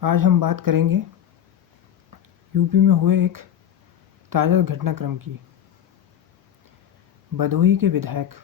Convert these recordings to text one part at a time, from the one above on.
आज हम बात करेंगे यूपी में हुए एक ताज़ा घटनाक्रम की। भदोही के विधायक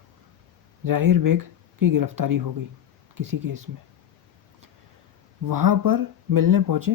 ज़ाहिर बेग की गिरफ्तारी हो गई किसी केस में। वहाँ पर मिलने पहुँचे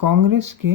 कांग्रेस के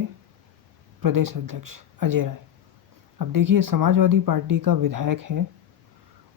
प्रदेश अध्यक्ष अजय राय। अब देखिए, समाजवादी पार्टी का विधायक है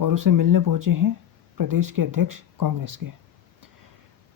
और उसे मिलने पहुँचे हैं प्रदेश के अध्यक्ष कांग्रेस के।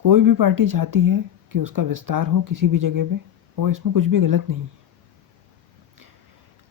कोई भी पार्टी चाहती है कि उसका विस्तार हो किसी भी जगह पे, और इसमें कुछ भी गलत नहीं है।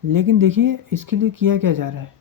लेकिन देखिए, इसके लिए किया क्या जा रहा है,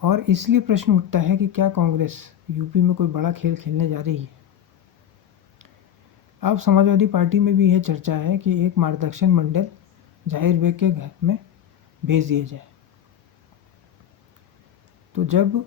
और इसलिए प्रश्न उठता है कि क्या कांग्रेस यूपी में कोई बड़ा खेल खेलने जा रही है। अब समाजवादी पार्टी में भी यह चर्चा है कि एक मार्गदर्शन मंडल ज़ाहिर बेग के घर में भेज दिया जाए। तो जब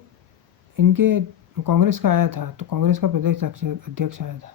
इनके कांग्रेस का आया था तो कांग्रेस का प्रदेश अध्यक्ष आया था,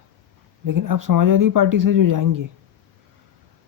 लेकिन अब समाजवादी पार्टी से जो जाएंगे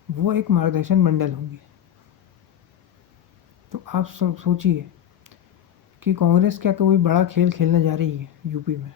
वो एक मार्गदर्शन मंडल होंगे। तो आप सोचिए कि कांग्रेस क्या कोई बड़ा खेल खेलने जा रही है यूपी में।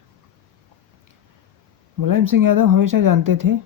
मुलायम सिंह यादव हमेशा जानते थे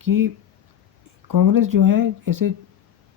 कि कांग्रेस जो है ऐसे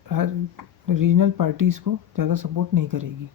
रीजनल पार्टीज़ को ज़्यादा सपोर्ट नहीं करेगी,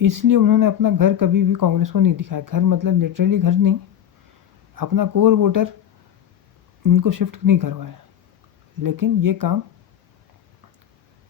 इसलिए उन्होंने अपना घर कभी भी कांग्रेस को नहीं दिखाया। घर मतलब लिटरली घर नहीं, अपना कोर वोटर इनको शिफ्ट नहीं करवाया। लेकिन ये काम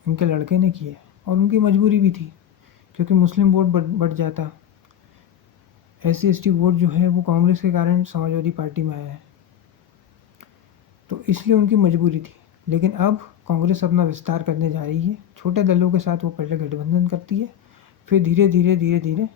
इनके लड़के ने किया और उनकी मजबूरी भी थी, क्योंकि मुस्लिम वोट बढ़ जाता। SC/ST वोट जो है वो कांग्रेस के कारण समाजवादी पार्टी में आया है, तो इसलिए उनकी मजबूरी थी। लेकिन अब कांग्रेस अपना विस्तार करने जा रही है। छोटे दलों के साथ वो पहले गठबंधन करती है, फिर धीरे धीरे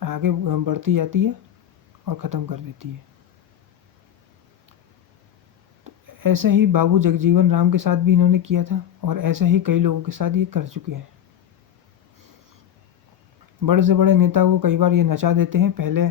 आगे बढ़ती जाती है और ख़त्म कर देती है। तो ऐसा ही बाबू जगजीवन राम के साथ भी इन्होंने किया था, और ऐसा ही कई लोगों के साथ ये कर चुके हैं। बड़े से बड़े नेता को कई बार ये नचा देते हैं, पहले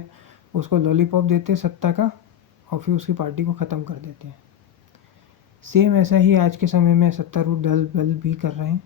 उसको लॉलीपॉप देते हैं सत्ता का, और फिर उसकी पार्टी को ख़त्म कर देते हैं। सेम ऐसा ही आज के समय में सत्तारूढ़ दल भी कर रहे हैं।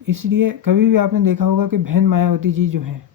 इसलिए कभी भी आपने देखा होगा कि बहन मायावती जी जो हैं,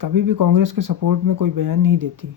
कभी भी कांग्रेस के सपोर्ट में कोई बयान नहीं देती।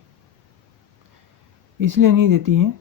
इसलिए नहीं देती हैं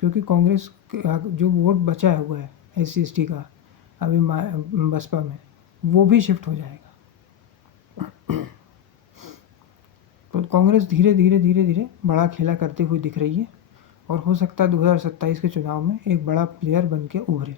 क्योंकि कांग्रेस जो वोट बचा हुआ है SC/ST का अभी बसपा में, वो भी शिफ्ट हो जाएगा। तो कांग्रेस धीरे धीरे बड़ा खेला करते हुए दिख रही है, और हो सकता है 2027 के चुनाव में एक बड़ा प्लेयर बन के उभरे,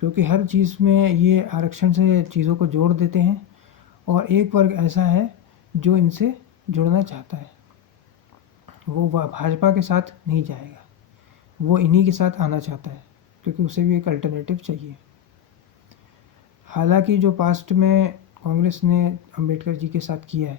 क्योंकि हर चीज़ में ये आरक्षण से चीज़ों को जोड़ देते हैं। और एक वर्ग ऐसा है जो इनसे जुड़ना चाहता है, वो भाजपा के साथ नहीं जाएगा, वो इन्हीं के साथ आना चाहता है, क्योंकि उसे भी एक अल्टरनेटिव चाहिए। हालांकि जो पास्ट में कांग्रेस ने अंबेडकर जी के साथ किया है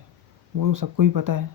वो सबको ही पता है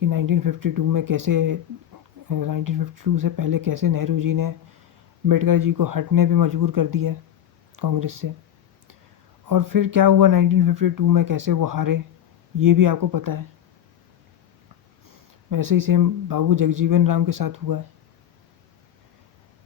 कि 1952 में कैसे 1952 से पहले कैसे नेहरू जी ने अंबेडकर जी को हटने पे मजबूर कर दिया कांग्रेस से, और फिर क्या हुआ 1952 में, कैसे वो हारे, ये भी आपको पता है। वैसे ही सेम बाबू जगजीवन राम के साथ हुआ है।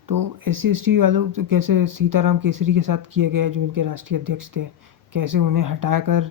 तो SC/ST वालों तो कैसे सीताराम केसरी के साथ किया गया, जो इनके राष्ट्रीय अध्यक्ष थे, कैसे उन्हें हटाकर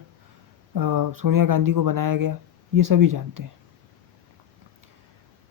सोनिया गांधी को बनाया गया, ये सभी जानते हैं।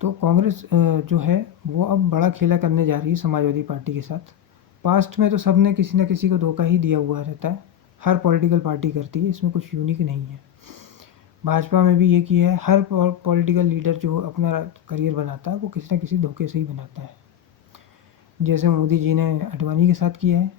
तो कांग्रेस जो है वो अब बड़ा खेला करने जा रही है समाजवादी पार्टी के साथ। पास्ट में तो सब ने किसी न किसी को धोखा ही दिया हुआ रहता है, हर पॉलिटिकल पार्टी करती है, इसमें कुछ यूनिक नहीं है। भाजपा में भी ये किया है, हर पॉलिटिकल लीडर जो अपना करियर बनाता है वो किसी न किसी धोखे से ही बनाता है। जैसे मोदी जी ने अडवाणी के साथ किया है,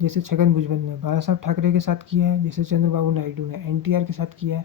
जैसे छगन भुजबल ने बाला साहब ठाकरे के साथ किया है, जैसे चंद्रबाबू नायडू ने NTR के साथ किया है।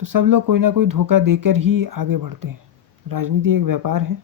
तो सब लोग कोई ना कोई धोखा देकर ही आगे बढ़ते हैं। राजनीति एक व्यापार है,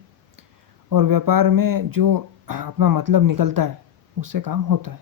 और व्यापार में जो अपना मतलब निकलता है उससे काम होता है।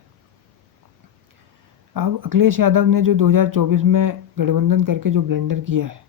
अब अखिलेश यादव ने जो 2024 में गठबंधन करके जो ब्लेंडर किया है,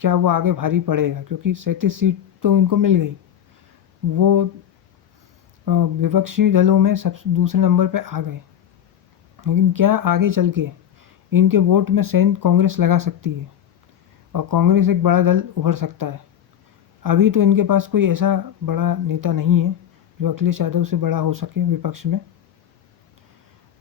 क्या वो आगे भारी पड़ेगा, क्योंकि 37 सीट तो उनको मिल गई, वो विपक्षी दलों में सब दूसरे नंबर पे आ गए। लेकिन क्या आगे चल के इनके वोट में सेंध कांग्रेस लगा सकती है, और कांग्रेस एक बड़ा दल उभर सकता है। अभी तो इनके पास कोई ऐसा बड़ा नेता नहीं है जो अखिलेश यादव से बड़ा हो सके विपक्ष में।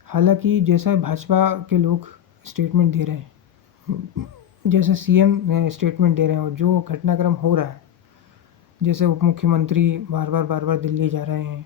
हालांकि जैसा भाजपा के लोग स्टेटमेंट दे रहे हैं जैसे सीएम स्टेटमेंट दे रहे हैं और जो घटनाक्रम हो रहा है, जैसे उप मुख्यमंत्री बार बार दिल्ली जा रहे हैं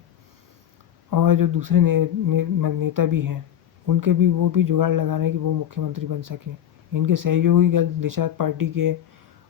और जो दूसरे नेता भी हैं, उनके भी वो भी जुगाड़ लगा रहे हैं कि वो मुख्यमंत्री बन सकें। इनके सहयोगी निषाद पार्टी के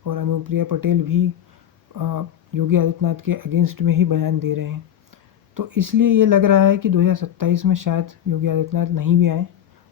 और अनुप्रिया पटेल भी योगी आदित्यनाथ के अगेंस्ट में ही बयान दे रहे हैं। तो इसलिए ये लग रहा है कि 2027 में शायद योगी आदित्यनाथ नहीं भी आए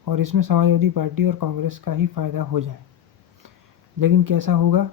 और इसमें समाजवादी पार्टी और कांग्रेस का ही फ़ायदा हो जाए। लेकिन कैसा होगा,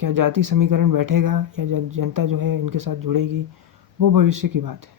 क्या जाति समीकरण बैठेगा या जनता जो है इनके साथ जुड़ेगी, वो भविष्य की बात है।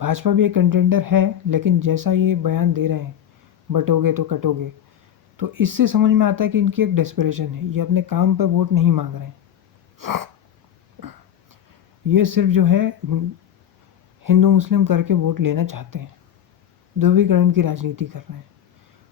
भाजपा भी एक कंटेंडर है, लेकिन जैसा ये बयान दे रहे हैं, बटोगे तो कटोगे, तो इससे समझ में आता है कि इनकी एक डेस्परेशन है। ये अपने काम पर वोट नहीं मांग रहे हैं, ये सिर्फ जो है हिंदू मुस्लिम करके वोट लेना चाहते हैं, ध्रुवीकरण की राजनीति कर रहे हैं।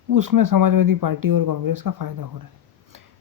उसमें समाजवादी पार्टी और कांग्रेस का फ़ायदा हो रहा है।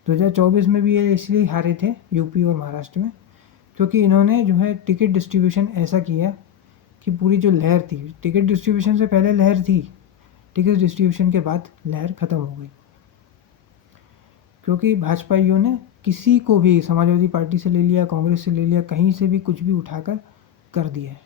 2024 में भी ये इसलिए हारे थे यूपी और महाराष्ट्र में, क्योंकि इन्होंने जो है टिकट डिस्ट्रीब्यूशन ऐसा किया कि पूरी जो लहर थी, टिकट डिस्ट्रीब्यूशन से पहले लहर थी, टिकट डिस्ट्रीब्यूशन के बाद लहर ख़त्म हो गई। क्योंकि भाजपाइयों ने किसी को भी समाजवादी पार्टी से ले लिया, कांग्रेस से ले लिया, कहीं से भी कुछ भी उठाकर कर दिया है।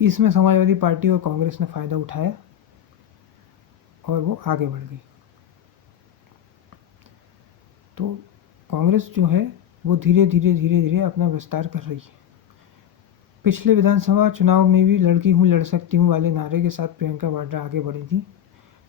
इसमें समाजवादी पार्टी और कांग्रेस ने फ़ायदा उठाया और वो आगे बढ़ गई। तो कांग्रेस जो है वो धीरे धीरे अपना विस्तार कर रही है। पिछले विधानसभा चुनाव में भी लड़की हूँ लड़ सकती हूँ वाले नारे के साथ प्रियंका वाड्रा आगे बढ़ी थी।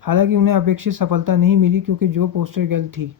हालांकि उन्हें अपेक्षित सफलता नहीं मिली, क्योंकि जो पोस्टर गर्ल थी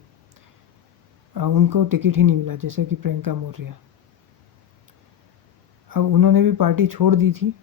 उनको टिकट ही नहीं मिला, जैसे कि प्रियंका मौर्य। अब उन्होंने भी पार्टी छोड़ दी थी,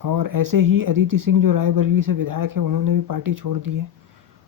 और ऐसे ही अदिति सिंह जो रायबरेली से विधायक है, उन्होंने भी पार्टी छोड़ दी है।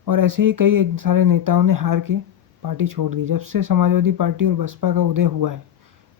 और ऐसे ही कई सारे नेताओं ने हार के पार्टी छोड़ दी। जब से समाजवादी पार्टी और बसपा का उदय हुआ है,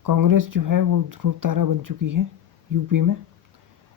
कांग्रेस जो है वो ध्रुव तारा बन चुकी है यूपी में।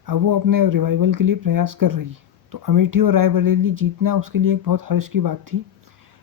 अब वो अपने रिवाइवल के लिए प्रयास कर रही है। तो अमेठी और रायबरेली जीतना उसके लिए एक बहुत हर्ष की बात थी।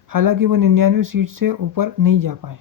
हालांकि वो 99 सीट से ऊपर नहीं जा पाए,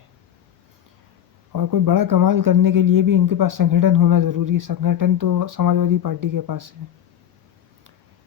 और कोई बड़ा कमाल करने के लिए भी इनके पास संगठन होना ज़रूरी है। संगठन तो समाजवादी पार्टी के पास है,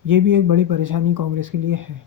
ये भी एक बड़ी परेशानी कांग्रेस के लिए है।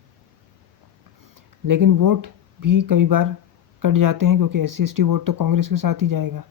लेकिन वोट भी कई बार कट जाते हैं, क्योंकि SC/ST वोट तो कांग्रेस के साथ ही जाएगा,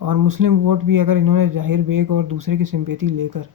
और मुस्लिम वोट भी अगर इन्होंने जाहिर बेग और दूसरे की सिंपैथी लेकर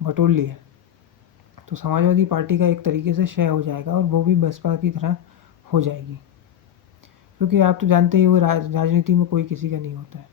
बटोर लिया, तो समाजवादी पार्टी का एक तरीके से क्षय हो जाएगा, और वो भी बसपा की तरह हो जाएगी। क्योंकि आप तो जानते ही हो, राजनीति में कोई किसी का नहीं होता है।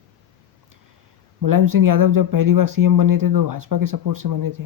मुलायम सिंह यादव जब पहली बार CM बने थे तो भाजपा के सपोर्ट से बने थे।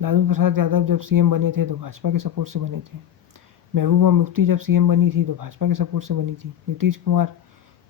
लालू प्रसाद यादव जब CM बने थे तो भाजपा के सपोर्ट से बने थे। महबूबा मुफ्ती जब CM बनी थी तो भाजपा के सपोर्ट से बनी थी। नीतीश कुमार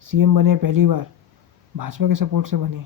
CM बने पहली बार, भाजपा के सपोर्ट से बने।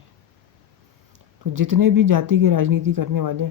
तो जितने भी जाति की राजनीति करने वाले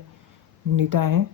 नेता हैं,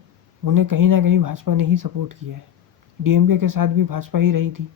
उन्हें कहीं ना कहीं भाजपा ने ही सपोर्ट किया है। DMK के साथ भी भाजपा ही रही थी।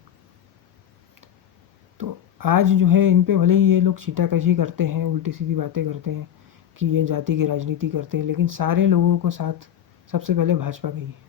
तो आज जो है इन पे भले ही ये लोग छीटाकशी करते हैं, उल्टी सीधी बातें करते हैं कि ये जाति की राजनीति करते हैं, लेकिन सारे लोगों को साथ सबसे पहले भाजपा गई है।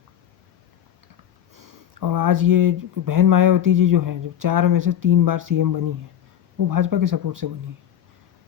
और आज ये बहन मायावती जी जो हैं, जो 4 में से 3 बार CM बनी है, वो भाजपा के सपोर्ट से बनी है।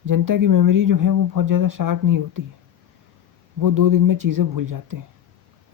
जनता की मेमोरी जो है वो बहुत ज़्यादा शार्प नहीं होती है, वो 2 दिन में चीज़ें भूल जाते हैं।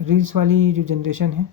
रील्स वाली जो जनरेशन है,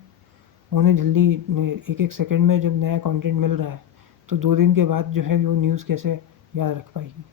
उन्हें जल्दी एक सेकंड में जब नया कंटेंट मिल रहा है, तो 2 दिन के बाद जो है वो न्यूज़ कैसे याद रख पाएगी।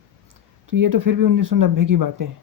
तो ये तो फिर भी 1990 की बातें हैं।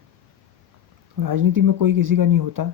राजनीति में कोई किसी का नहीं होता।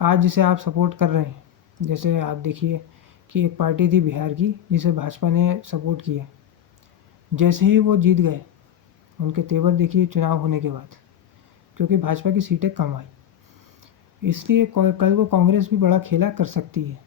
आज जिसे आप सपोर्ट कर रहे हैं, जैसे आप देखिए कि एक पार्टी थी बिहार की जिसे भाजपा ने सपोर्ट किया, जैसे ही वो जीत गए, उनके तेवर देखिए चुनाव होने के बाद, क्योंकि भाजपा की सीटें कम आई। इसलिए कल को कांग्रेस भी बड़ा खेला कर सकती है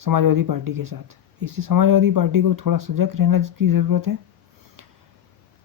समाजवादी पार्टी के साथ। इसलिए समाजवादी पार्टी को थोड़ा सजग रहने की ज़रूरत है।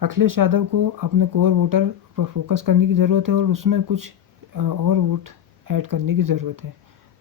अखिलेश यादव को अपने कोर वोटर पर फोकस करने की ज़रूरत है, और उसमें कुछ और वोट ऐड करने की ज़रूरत है,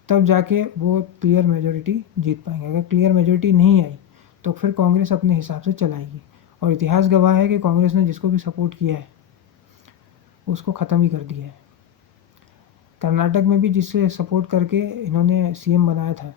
तब जाके वो क्लियर मेजॉरिटी जीत पाएंगे। अगर क्लियर मेजॉरिटी नहीं आई तो फिर कांग्रेस अपने हिसाब से चलाएगी, और इतिहास गवाह है कि कांग्रेस ने जिसको भी सपोर्ट किया है उसको ख़त्म ही कर दिया है। कर्नाटक में भी जिससे सपोर्ट करके इन्होंने CM बनाया था,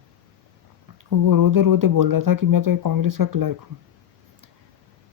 वो रोते रोते बोल रहा था कि मैं तो एक कांग्रेस का क्लर्क हूँ।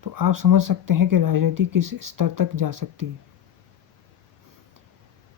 तो आप समझ सकते हैं कि राजनीति किस स्तर तक जा सकती है।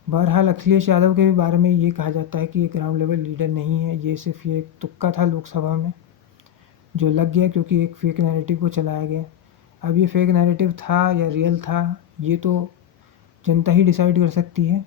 बहरहाल अखिलेश यादव के बारे में ये कहा जाता है कि ये ग्राउंड लेवल लीडर नहीं है, ये सिर्फ ये तुक्का था लोकसभा में, जो लग गया क्योंकि एक फेक नैरेटिव को चलाया गया। अब ये फेक नैरेटिव था या रियल था, ये तो जनता ही डिसाइड कर सकती है।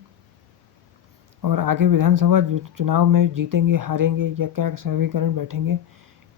और आगे विधानसभा चुनाव में जीतेंगे हारेंगे या क्या समीकरण बैठेंगे,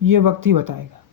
ये वक्त ही बताएगा।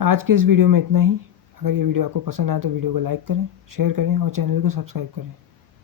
आज के इस वीडियो में इतना ही। अगर ये वीडियो आपको पसंद आए तो वीडियो को लाइक करें, शेयर करें और चैनल को सब्सक्राइब करें।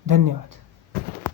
धन्यवाद।